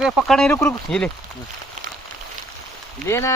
रे पक्का नहीं, रुक रुक ये ले लेना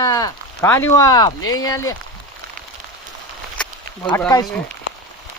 कहाँ लियो आप? ले यहाँ ले अटका इसमें,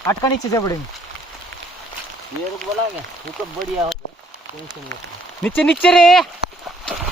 अटका नीचे से बड़े ये रुक बोला क्या हुक्म बढ़िया होगा टेंशन मत नीचे नीचे रे,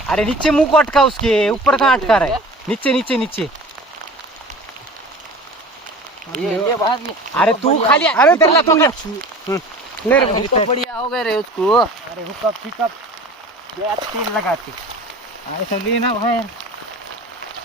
अरे नीचे मुंह को अटका, उसके ऊपर कहाँ अटका रहा है? नीचे नीचे नीचे। ये भाग ले। अरे तू खाली अरे इधर ला तू ले अरे हुक्म बढ़िया हो गए रे उसको। अरे हुकअप पिकअप तीन लगाते ऐसा लेना भाई।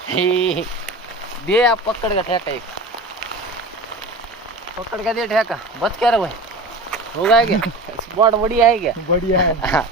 हे, दे आप पकड़ का ठेका एक पकड़ का दे ठेका बच क्या रहा भाई होगा क्या स्पॉट बढ़िया है क्या बढ़िया है।